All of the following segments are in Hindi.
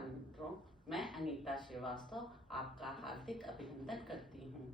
नमस्कार मित्रों, मैं अनीता श्रीवास्तव आपका हार्दिक अभिनंदन करती हूँ।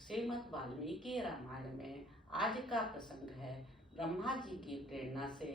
श्रीमद् वाल्मीकि रामायण में आज का प्रसंग है ब्रह्मा जी की प्रेरणा से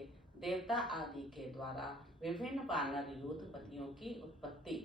देवता आदि के द्वारा विभिन्न वानर युद्धपतियों की उत्पत्ति।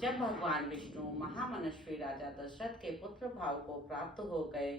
जब भगवान विष्णु महामनस्वी राजा दशरथ के पुत्र भाव को प्राप्त हो गए,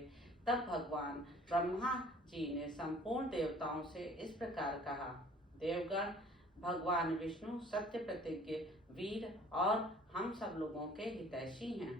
तब भगवान ब्रह्मा जी ने संपूर्ण देवताओं से इस प्रकार कहा, देवगण, भगवान विष्णु सत्य प्रतिज्ञ वीर और हम सब लोगों के हितैषी हैं।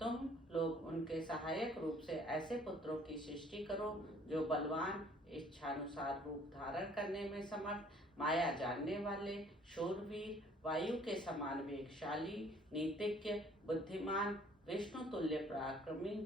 तुम लोग उनके सहायक रूप से ऐसे पुत्रों की सृष्टि करो जो बलवान, इच्छानुसार रूप धारण करने में समर्थ, माया जानने वाले, शूरवीर, वायु के समान वेगशाली, नीतिज्ञ, बुद्धिमान, विष्णु तुल्य पराक्रमी,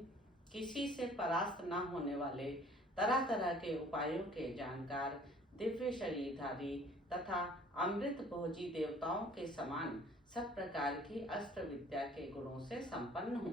किसी से परास्त न होने वाले, तरह तरह के उपायों के जानकार, दिव्य शरीरधारी तथा अमृत भोजी देवताओं के समान सब प्रकार की अस्त्र विद्या के गुणों से संपन्न हूँ।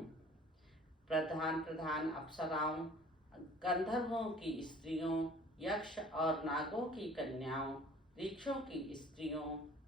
प्रधान प्रधान अप्सराओं, गंधर्वों की स्त्रियों, यक्ष और नागों की कन्याओं, ऋक्षों की स्त्रियों,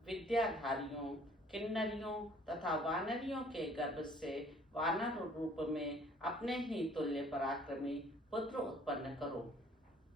विद्याधारियों, किन्नरियों तथा वानरियों के गर्भ से वानर रूप में अपने ही तुल्य पराक्रमी पुत्र उत्पन्न करो।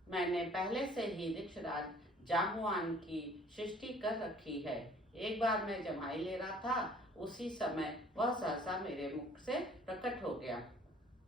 मैंने पहले से ही ऋक्षराज जाम्बवान की सृष्टि कर रखी है। एक बार मैं जमाई ले रहा था, उसी समय वह सहसा मेरे मुख से प्रकट हो गया।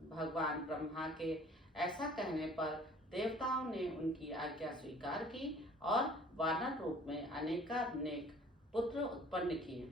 भगवान ब्रह्मा के ऐसा कहने पर देवताओं ने उनकी आज्ञा स्वीकार की और वानर रूप में अनेकानेक पुत्र उत्पन्न किए।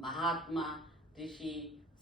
महात्मा, ऋषि,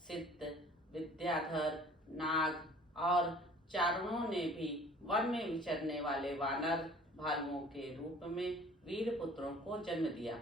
सिद्ध, विद्याधर, नाग और चारणों ने भी वन में विचरने वाले वानर भालुओं के रूप में वीर पुत्रों को जन्म दिया।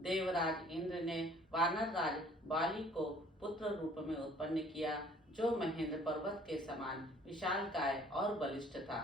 देवराज इंद्र ने वानर राज बाली को पुत्र रूप में उत्पन्न किया, जो महेंद्र पर्वत के समान विशालकाय और बलिष्ठ था।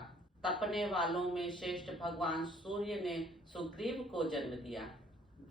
तपने वालों में श्रेष्ठ भगवान सूर्य ने सुग्रीव को जन्म दिया।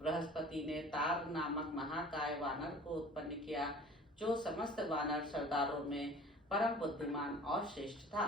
बृहस्पति ने तार नामक महाकाय वानर को उत्पन्न किया, जो समस्त वानर सरदारों में परम बुद्धिमान और श्रेष्ठ था।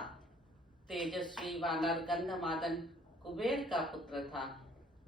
तेजस्वी वानर गंधमादन कुबेर का पुत्र था।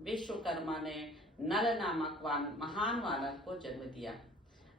विश्वकर्मा ने नल नामक महान वानर को जन्म दिया।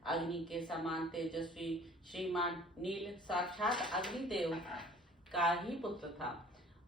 अग्नि के समान तेजस्वी श्रीमान नील साक्षात अग्निदेव का ही पुत्र था।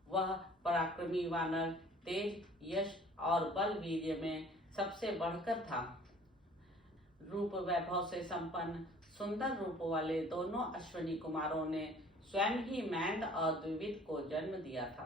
वह पराक्रमी वानर तेज, यश और बल वीर्य में सबसे बढ़कर था। रूप वैभव से संपन्न सुंदर रूप वाले दोनों अश्विनी कुमारों ने स्वयं ही मैंद और द्विविद को जन्म दिया था।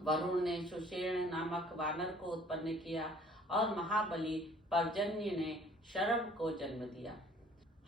वरुण ने सुषेण नामक वानर को उत्पन्न किया और महाबली पर्जन्य ने शरभ को जन्म दिया।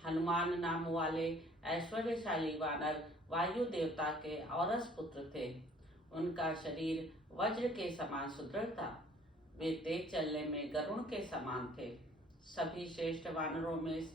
हनुमान नाम वाले ऐश्वर्यशाली वानर वायु देवता के औरस पुत्र थे। उनका शरीर वज्र के समान सुदृढ़ था। वे तेज चलने में गरुण के समान थे। सभी श्रेष्ठ वानरों में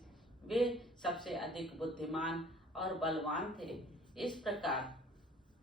वे सबसे अधिक बुद्धिमान और बलवान थे। इस प्रकार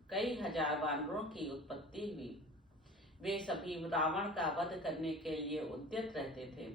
कई हजार वानरों की उत्पत्ति हुई। वे सभी रावण का वध करने के लिए उद्यत रहते थे।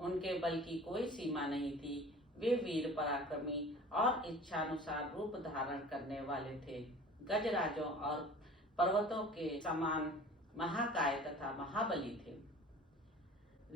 उनके बल की कोई सीमा नहीं थी। वे वीर पराक्रमी और इच्छानुसार रूप धारण करने वाले थे। गजराजों और पर्वतों के समान महाकाय तथा महाबली थे।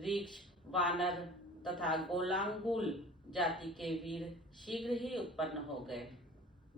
ऋक्ष, वानर तथा गोलांगुल जाति के वीर शीघ्र ही उत्पन्न हो गए।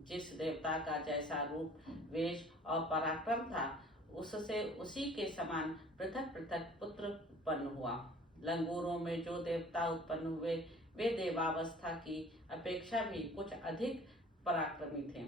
जिस देवता का जैसा रूप, वेश और पराक्रम था, उससे उसी के समान पृथक पृथक पुत्र उत्पन्न हुआ। लंगूरों में जो देवता उत्पन्न हुए, वे देवावस्था की अपेक्षा भी कुछ अधिक पराक्रमी थे।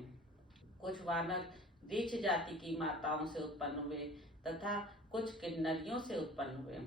कुछ वानर रीछ जाति की माताओं से उत्पन्न हुए तथा कुछ किन्नरियों से उत्पन्न हुए।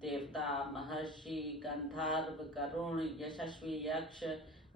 देवता, महर्षि, गंधर्व, गरुण, यशस्वी यक्ष,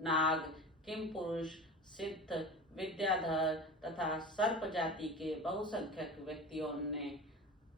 नाग, किमपुरुष, सिद्ध, विद्याधर तथा सर्प जाति के बहुसंख्यक व्यक्तियों ने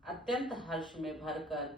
अत्यंत हर्ष में भरकर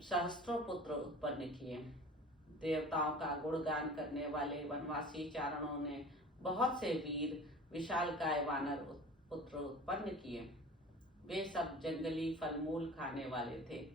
सहस्त्रों पुत्र उत्पन्न किए। देवताओं का गुणगान करने वाले वनवासी चारणों ने बहुत से वीर विशालकाय वानर पुत्र उत्पन्न किए। वे सब जंगली फलमूल खाने वाले थे।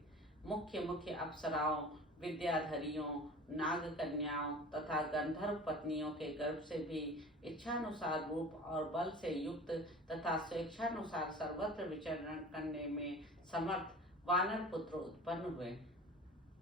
मुख्य मुख्य अप्सराओं, विद्याधरियों, नाग कन्याओं तथा गंधर्व पत्नियों के गर्भ से भी इच्छानुसार रूप और बल से युक्त तथा स्वेच्छानुसार सर्वत्र विचरण करने में समर्थ वानर पुत्र उत्पन्न हुए।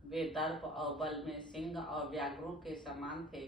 वे दर्प और बल में सिंह और व्याघ्रों के समान थे।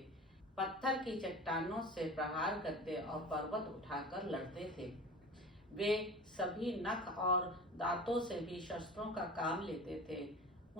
पत्थर की चट्टानों से प्रहार करते और पर्वत उठाकर लड़ते थे। वे सभी नख और दांतों से भी शस्त्रों का काम लेते थे।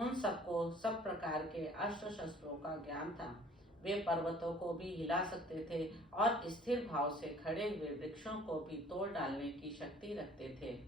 उन सबको सब प्रकार के अस्त्र शस्त्रों का ज्ञान था। वे पर्वतों को भी हिला सकते थे और स्थिर भाव से खड़े हुए वृक्षों को भी तोड़ डालने की शक्ति रखते थे।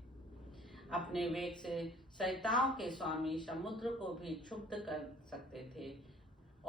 अपने वेग से सरिताओं के स्वामी समुद्र को भी क्षुब्ध कर सकते थे।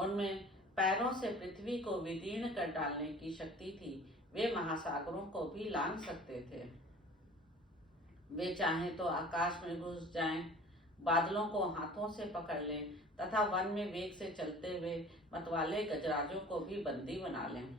उनमें पैरों से पृथ्वी को विदीर्ण कर डालने की शक्ति थी। वे महासागरों को भी लांघ सकते थे। वे चाहें तो आकाश में घुस जाएं, बादलों को हाथों से पकड़ लें तथा वन में वेग से चलते हुए मतवाले गजराजों को भी बंदी बना लें।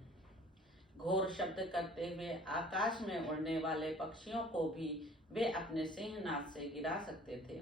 घोर शब्द करते हुए आकाश में उड़ने वाले पक्षियों को भी वे अपने सिंहनाद से गिरा सकते थे।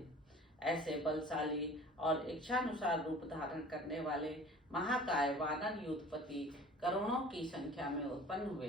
ऐसे बलशाली और इच्छानुसार रूप धारण करने वाले महाकाय वानर यूथपति करोड़ों की संख्या में उत्पन्न हुए।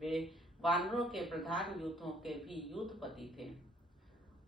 वे वानरों के प्रधान यूथों के भी यूथपति थे।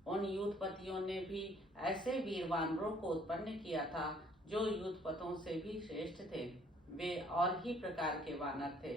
उन यूथपतियों ने भी ऐसे वीर वानरों को उत्पन्न किया था जो यूथपतों से भी श्रेष्ठ थे। वे और ही प्रकार के वानर थे।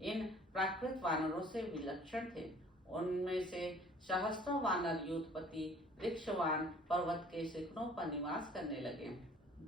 इन प्राकृत वानरों से विलक्षण थे। उनमें से सहस्त्रों वानर यूथपति वृक्षवान पर्वत के शिखरों पर निवास करने लगे।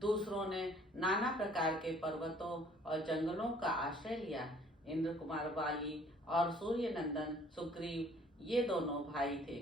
दूसरों ने नाना प्रकार के पर्वतों और जंगलों का आश्रय लिया। इंद्र कुमार वाली और सूर्य नंदन सुग्रीव ये दोनों भाई थे।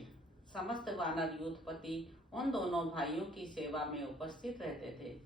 समस्त वानर यूथपति उन दोनों भाइयों की सेवा में उपस्थित रहते थे।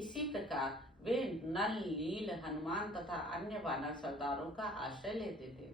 इसी प्रकार वे नल नील हनुमान तथा अन्य वानर सरदारों का आश्रय लेते थे।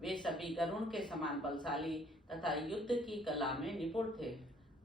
वे सभी गरुण के समान बलशाली तथा युद्ध की कला में निपुण थे।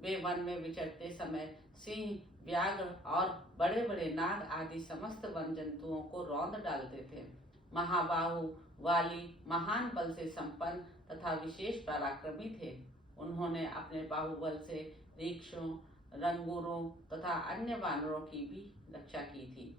वे वन में विचरते समय सिंह, व्याघ्र और बड़े बड़े नाग आदि समस्त वन जंतुओं को रौंद डालते थे। महाबाहु वाली महान बल से संपन्न तथा विशेष पराक्रमी थे। उन्होंने अपने बाहुबल से रीक्षों, रंगूरों तथा अन्य वानरों की भी रक्षा की थी।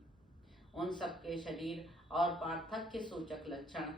उन सबके शरीर और पार्थक्य सूचक लक्षण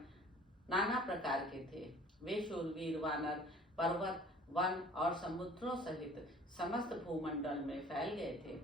नाना प्रकार के थे। वे शूरवीर वानर पर्वत, वन और समुद्रों सहित समस्त भूमंडल में फैल गए थे।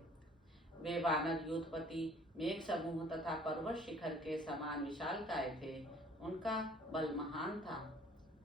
वे वानर यूथपति मेघ समूह तथा पर्वत शिखर के समान विशालकाय थे। उनका बल महान था।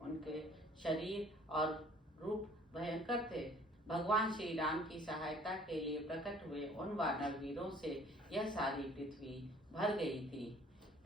उनके शरीर और रूप भयंकर थे। भगवान श्री राम की सहायता के लिए प्रकट हुए उन वानर वीरों से यह सारी पृथ्वी भर गई थी।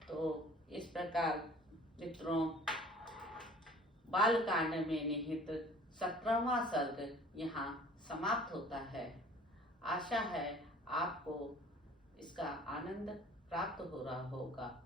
तो इस प्रकार मित्रों, बालकांड में निहित 17वां सर्ग यहाँ समाप्त होता है। आशा है आपको इसका आनंद प्राप्त हो रहा होगा।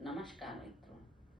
नमस्कार मित्रों।